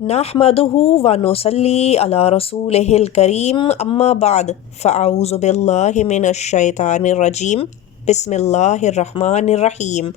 نحمدہ و نصلی علی رسولہ الکریم اما بعد فاعوذ باللہ من الشیطان الرجیم بسم اللہ الرحمن الرحیم۔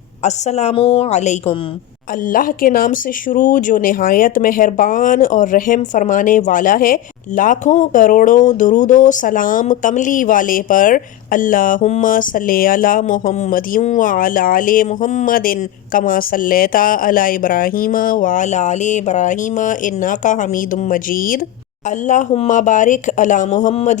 السلام علیکم۔ اللہ کے نام سے شروع جو نہایت مہربان اور رحم فرمانے والا ہے۔ لاکھوں کروڑوں درود و سلام کملی والے پر، اللہم صلی علی محمد وعلی آل محمد کما صلیت علی ابراہیم وعلی آل ابراہیم انک حمید مجید۔ اللہم بارک علی محمد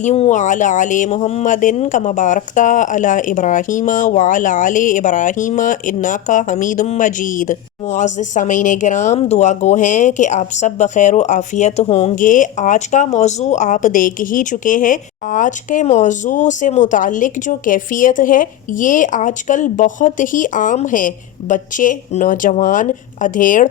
وعلی آل محمد کما بارکت علی ابراہیم وعلی آل ابراہیم انک حمید مجید۔ معزز سامعین کرام، دعا گو ہیں کہ آپ سب بخیر و عافیت ہوں گے۔ آج کا موضوع آپ دیکھ ہی چکے ہیں۔ آج کے موضوع سے متعلق جو کیفیت ہے یہ آج کل بہت ہی عام ہے۔ بچے، نوجوان، ادھیڑ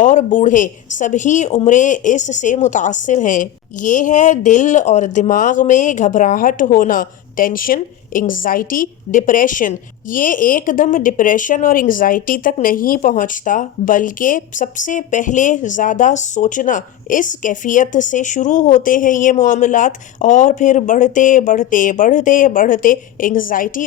اور بوڑھے سبھی عمریں اس سے متاثر ہیں۔ یہ ہے دل اور دماغ میں گھبراہٹ ہونا، ٹینشن، انگزائٹی، ڈپریشن۔ یہ ایک دم ڈپریشن اور انگزائٹی تک نہیں پہنچتا، بلکہ سب سے پہلے زیادہ سوچنا، اس کیفیت سے شروع ہوتے ہیں یہ معاملات، اور پھر بڑھتے بڑھتے بڑھتے بڑھتے انگزائٹی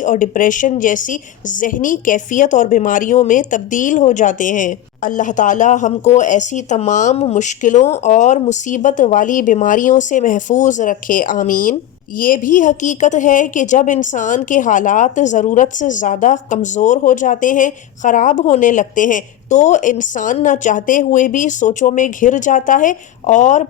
اور ڈپریشن جیسی ذہنی کیفیت اور بیماریوں میں تبدیل ہو جاتے ہیں۔ اللہ تعالی ہم کو ایسی تمام مشکلوں اور مصیبت والی بیماریوں سے محفوظ رکھے، آمین۔ یہ بھی حقیقت ہے کہ جب انسان کے حالات ضرورت سے زیادہ کمزور ہو جاتے ہیں، خراب ہونے لگتے ہیں، تو انسان نہ چاہتے ہوئے بھی سوچوں میں گھر جاتا ہے اور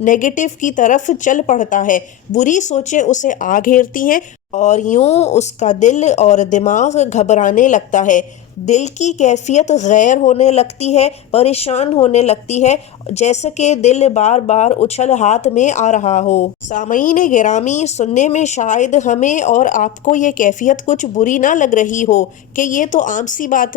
نیگیٹو کی طرف چل پڑتا ہے۔ بری سوچیں اسے آ گھیرتی ہیں اور یوں اس کا دل اور دماغ گھبرانے لگتا ہے۔ دل کی کیفیت غیر ہونے لگتی ہے، پریشان ہونے لگتی ہے، جیسے کہ دل بار بار اچھل ہاتھ میں آ رہا ہو۔ سامعین گرامی، سننے میں شاید ہمیں اور آپ کو یہ کیفیت کچھ بری نہ لگ رہی ہو کہ یہ تو عام سی بات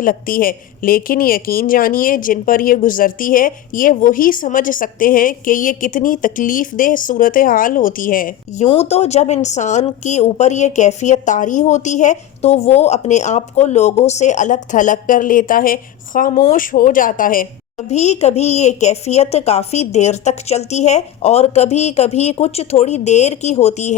لگتی ہے، لیکن یقین جانیے جن پر یہ گزرتی ہے یہ وہی سمجھ سکتے ہیں کہ یہ کتنی تکلیف دہ صورتحال ہوتی ہے۔ یوں تو جب انسان کی اوپر یہ کیفیت طاری ہوتی ہے تو وہ اپنے آپ کو لوگوں سے الگ تھلگ کر لیتا ہے، خاموش ہو جاتا ہے۔ کبھی کبھی یہ کیفیت کافی دیر تک چلتی ہے اور کبھی کبھی کچھ تھوڑی دیر کی ہوتی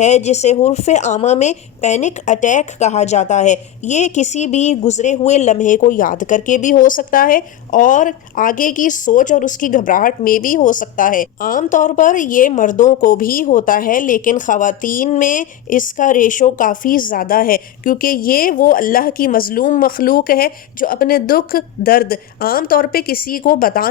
ہے، جسے حرف عامہ میں پینک اٹیک کہا جاتا ہے۔ یہ کسی بھی گزرے ہوئے لمحے کو یاد کر کے بھی ہو سکتا ہے اور آگے کی سوچ اور اس کی گھبراہٹ میں بھی ہو سکتا ہے۔ عام طور پر یہ مردوں کو بھی ہوتا ہے، لیکن خواتین میں اس کا ریشو کافی زیادہ ہے، کیونکہ یہ وہ اللہ کی مظلوم مخلوق ہے جو اپنے دکھ درد عام طور پہ کسی کو بتا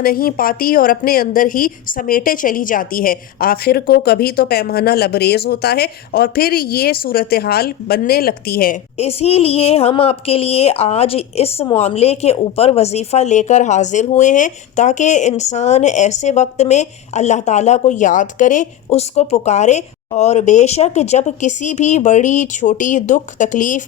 نہیں پاتی اور اپنے اندر ہی سمیٹے چلی جاتی ہے۔ آخر کو کبھی تو پیمانہ لبریز ہوتا ہے اور پھر یہ صورتحال بننے لگتی ہے۔ اسی لیے ہم آپ کے لیے آج اس معاملے کے اوپر وظیفہ لے کر حاضر ہوئے ہیں، تاکہ انسان ایسے وقت میں اللہ تعالیٰ کو یاد کرے، اس کو پکارے، اور بے شک جب کسی بھی بڑی چھوٹی دکھ تکلیف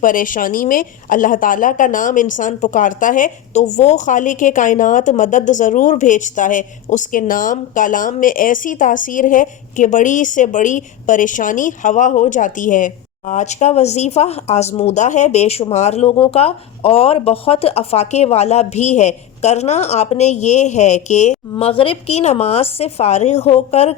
پریشانی میں اللہ تعالیٰ کا نام انسان پکارتا ہے تو وہ خالق کائنات مدد ضرور بھیجتا ہے۔ اس کے نام کلام میں ایسی تاثیر ہے کہ بڑی سے بڑی پریشانی ہوا ہو جاتی ہے۔ آج کا وظیفہ آزمودہ ہے بے شمار لوگوں کا اور بہت افاقے والا بھی ہے۔ کرنا آپ نے یہ ہے کہ مغرب کی نماز سے فارغ ہو کر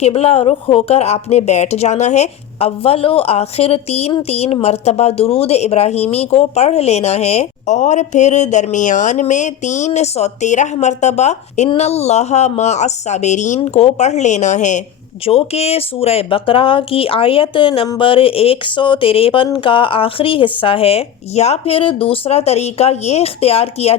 قبلہ رخ ہو کر آپ نے بیٹھ جانا ہے۔ اول و آخر 3 مرتبہ درود ابراہیمی کو پڑھ لینا ہے اور پھر درمیان میں 313 مرتبہ ان اللہ مع الصابرین کو پڑھ لینا ہے، جو کہ سورہ بقرہ کی آیت نمبر 153 کا آخری حصہ ہے۔ یا پھر دوسرا طریقہ یہ اختیار کیا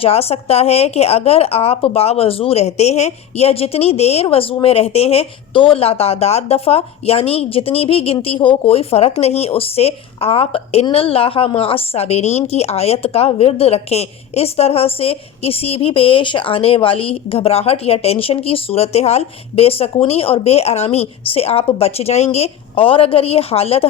جا سکتا ہے کہ اگر آپ باوضو رہتے ہیں یا جتنی دیر وضو میں رہتے ہیں تو لاتعداد دفعہ، یعنی جتنی بھی گنتی ہو کوئی فرق نہیں، اس سے آپ ان اللہ مع الصابرین کی آیت کا ورد رکھیں۔ اس طرح سے کسی بھی پیش آنے والی گھبراہٹ یا ٹینشن کی صورتحال، بے سکونی اور بے آرامی سے آپ بچ جائیں گے، اور اگر یہ حالت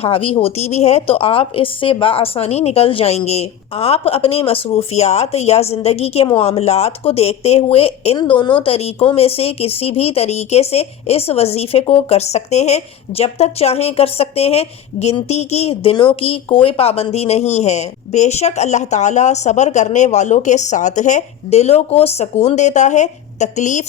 حاوی ہوتی بھی ہے تو آپ اس سے بآسانی نکل جائیں گے۔ آپ اپنی مصروفیات یا زندگی کے معاملات کو دیکھتے ہوئے ان دونوں طریقوں میں سے کسی بھی طریقے سے اس وظیفے کو کر سکتے ہیں، جب تک چاہیں کر سکتے ہیں۔ گنتی کی، دنوں کی کوئی پابندی نہیں ہے۔ بے شک اللہ تعالیٰ صبر کرنے والوں کے ساتھ ہے، دلوں کو سکون دیتا ہے، تکلیف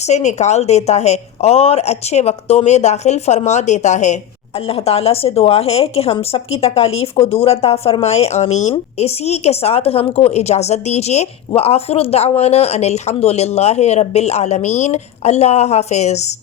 سے نکال دیتا ہے اور اچھے وقتوں میں داخل فرما دیتا ہے۔ اللہ تعالیٰ سے دعا ہے کہ ہم سب کی تکالیف کو دور عطا فرمائے، آمین۔ اسی کے ساتھ ہم کو اجازت دیجیے، وآخر الدعوانا ان الحمد للہ رب العالمین۔ اللہ حافظ۔